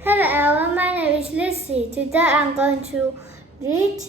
Hello everyone, my name is Lucy. Today I'm going to read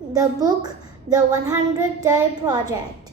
the book The 100 Day Project.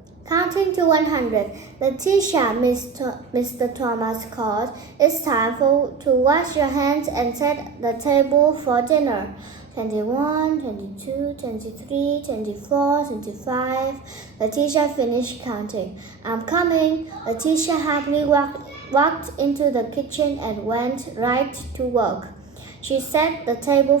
Counting to 100, Letitia, Mr. Thomas called. It's time to wash your hands and set the table for dinner. 21, 22, 23, 24, 25. Letitia finished counting. I'm coming. Letitia happily walked into the kitchen and went right to work. She set the table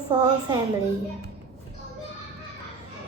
for her family.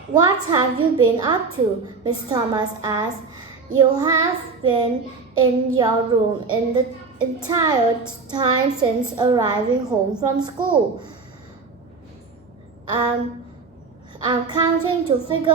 What have you been up to? Miss Thomas asked. You have been in your room in the entire time since arriving home from school. I'm counting to figure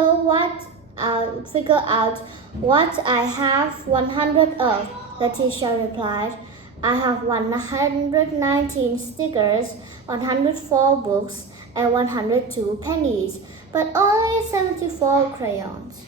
out what I have 100 of, Letitia replied. I have 119 stickers, 104 books, and 102 pennies, but only 74 crayons.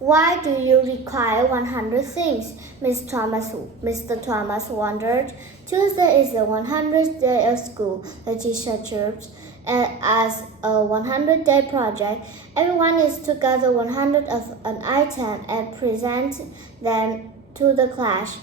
Why do you require 100 things? Mr. Thomas wondered. Tuesday is the 100th day of school, Letitia chirped. And as a 100-day project, everyone is to gather 100 of an item and present them to the class.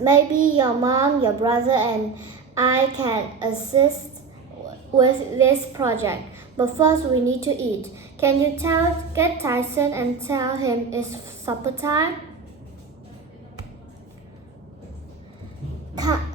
Maybe your mom, your brother, and I can assist with this project. But first we need to eat. Can you get Tyson and tell him it's supper time?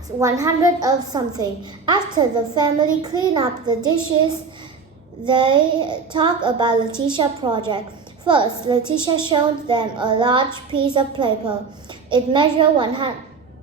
100 of something. After the family cleaned up the dishes, they talked about Letitia's project. First, Letitia showed them a large piece of paper. It measured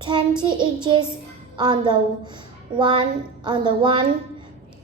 20 inches on the one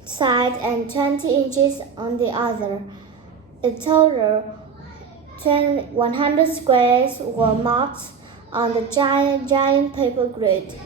side and 20 inches on the other. In total, 100 squares were marked on the giant paper grid.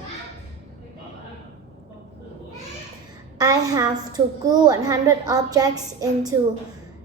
I have to glue 100 objects into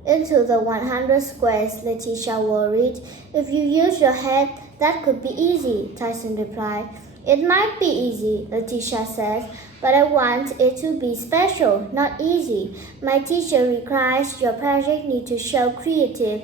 the 100 squares, Letitia worried. If you use your head, that could be easy, Tyson replied. It might be easy, Letitia said, but I want it to be special, not easy. My teacher requires your project need to show creative.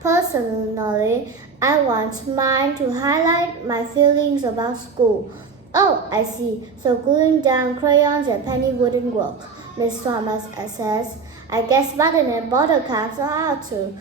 Personally, I want mine to highlight my feelings about school. Oh, I see. So gluing down crayons and penny wouldn't work, Miss Thomas says. I guess button and bottle caps are out too,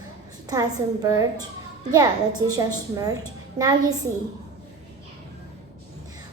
Tyson bird. Yeah, Letitia smirked. Now you see.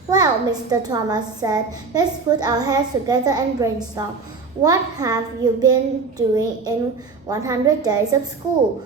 Well, Mr. Thomas said, let's put our heads together and brainstorm. What have you been doing in 100 days of school?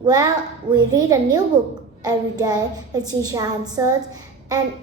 Well, we read a new book every day, Letitia answered, and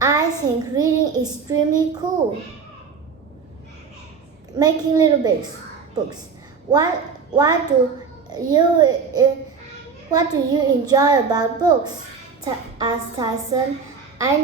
I think reading is extremely cool. Making little books. What do you enjoy about books? Asked Tyson. I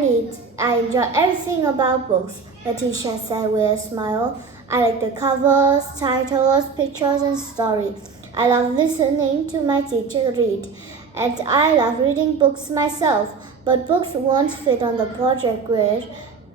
enjoy everything about books, Letitia said with a smile. I like the covers, titles, pictures, and stories. I love listening to my teacher read, and I love reading books myself. But books won't fit on the project grid.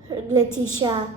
Letitia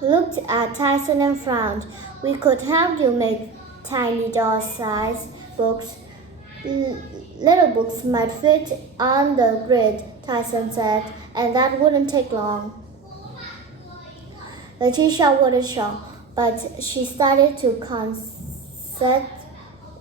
looked at Tyson and frowned. We could help you make tiny doll-sized books. Little books might fit on the grid, Tyson said, and that wouldn't take long. Letitia wasn't sure, but she started to concept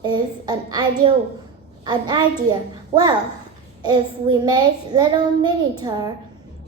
an idea. Well, if we made little miniature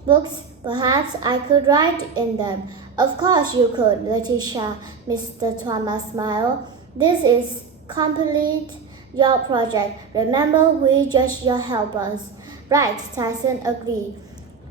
books, perhaps I could write in them. Of course you could, Letitia, Mr. Thomas smiled. This is complete your project. Remember, we just your helpers. Right, Tyson agreed.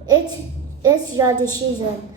It's your decision.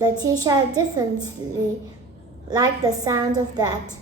Letitia definitely liked the sound of that.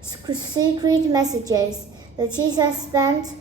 Secret messages. Letitia spent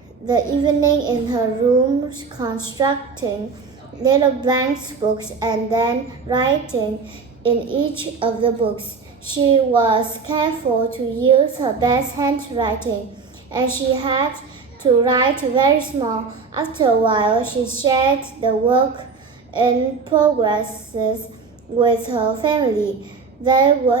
the evening in her room constructing little blank books and then writing in each of the books. She was careful to use her best handwriting. and she had to write very small. After a while, she shared the work in progresses with her family. They were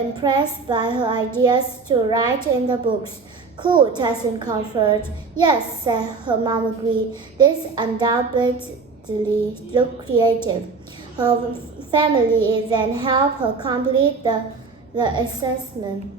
impressed by her ideas to write in the books. Cool, Tyson confirmed. Yes, said her mom agreed. This undoubtedly looked creative. Her family then helped her complete the assessment.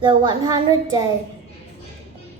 The 100th day.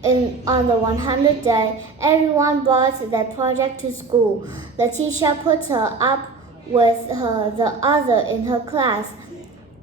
On the 100th day, everyone brought their project to school. The teacher put her up with the other in her class.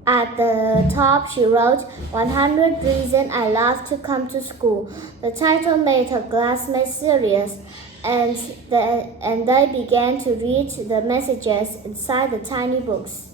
At the top, she wrote, 100 Reasons I Love to Come to School. The title made her classmates serious, and they began to read the messages inside the tiny books.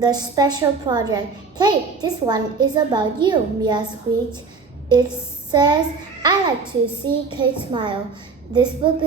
The special project. Kate, this one is about you, Mia squeaked. It says, I like to see Kate smile. This book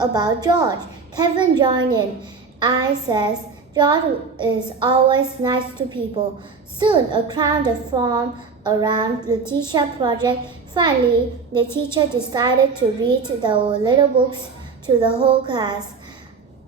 about George. Kevin joined in. I says, George is always nice to people. Soon a crowd formed around the teacher project. Finally, the teacher decided to read the little books to the whole class.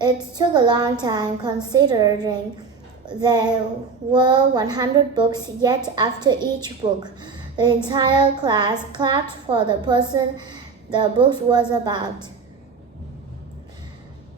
It took a long time considering there were 100 books, yet after each book, the entire class clapped for the person the book was about.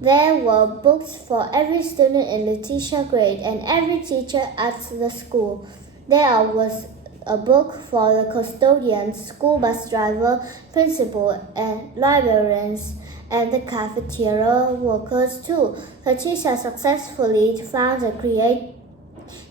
There were books for every student in the teacher grade and every teacher at the school. There was a book for the custodians, school bus driver, principal, and librarians, and the cafeteria workers too. The teacher successfully found a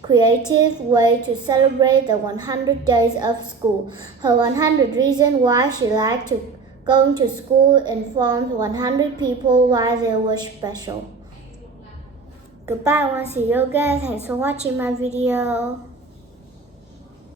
creative way to celebrate the 100 days of school. Her 100 reasons why she liked going to school informed 100 people why they were special. Goodbye, once you again. Thanks for watching my video.